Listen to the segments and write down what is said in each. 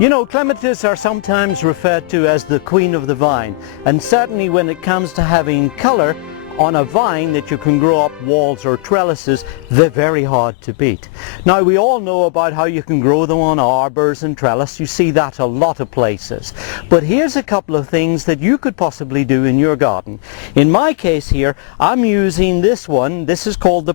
You know, clematis are sometimes referred to as the queen of the vine, and certainly when it comes to having colour on a vine that you can grow up walls or trellises, they're very hard to beat. Now, we all know about how you can grow them on arbours and trellis. You see that a lot of places. But here's a couple of things that you could possibly do in your garden. In my case here, I'm using this one. This is called the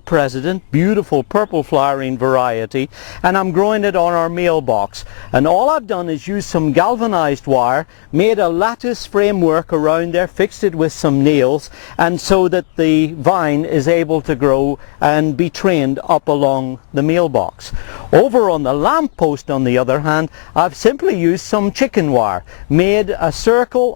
President, beautiful purple flowering variety, and I'm growing it on our mailbox. And all I've done is use some galvanized wire, made a lattice framework around there, fixed it with some nails, and so that the vine is able to grow and be trained up along the mailbox. Over on the lamppost, on the other hand, I've simply used some chicken wire, made a circle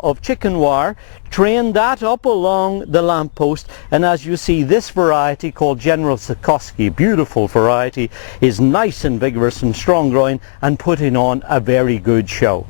of chicken wire, trained that up along the lamppost, and as you see, this variety called General Sikorski, beautiful variety, is nice and vigorous and strong growing and putting on a very good show.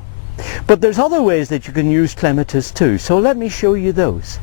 But there's other ways that you can use clematis too, so let me show you those.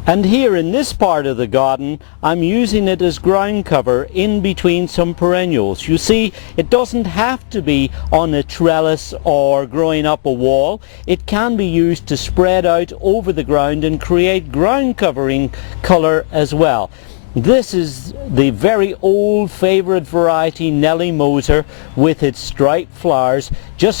And here in this part of the garden, I'm using it as ground cover in between some perennials. You see, it doesn't have to be on a trellis or growing up a wall. It can be used to spread out over the ground and create ground covering colour as well. This is the very old favourite variety, Nelly Moser, with its striped flowers just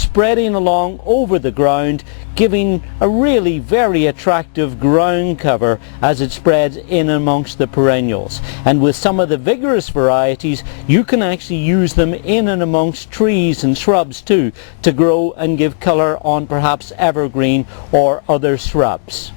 spreading along over the ground, giving a really very attractive ground cover as it spreads in amongst the perennials. And with some of the vigorous varieties, you can actually use them in and amongst trees and shrubs too, to grow and give colour on perhaps evergreen or other shrubs.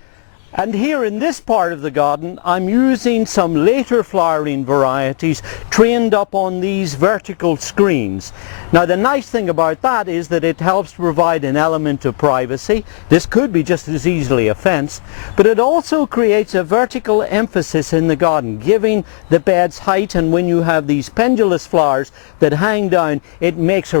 And here in this part of the garden, I'm using some later flowering varieties trained up on these vertical screens. Now, the nice thing about that is that it helps to provide an element of privacy. This could be just as easily a fence, but it also creates a vertical emphasis in the garden, giving the beds height, and when you have these pendulous flowers that hang down, it makes a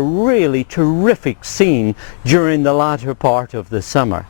really terrific scene during the latter part of the summer.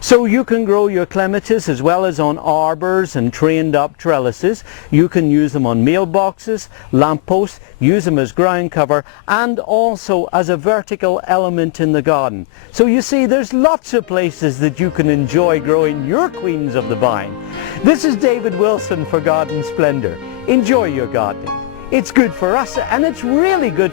So you can grow your clematis as well as on arbours and trained up trellises. You can use them on mailboxes, lampposts, use them as ground cover, and also as a vertical element in the garden. So you see, there's lots of places that you can enjoy growing your queens of the vine. This is David Wilson for Garden Splendor. Enjoy your gardening. It's good for us, and it's really good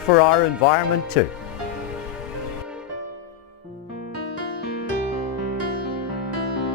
for our environment too.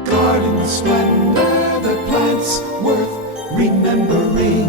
Garden splendor, the plants worth remembering.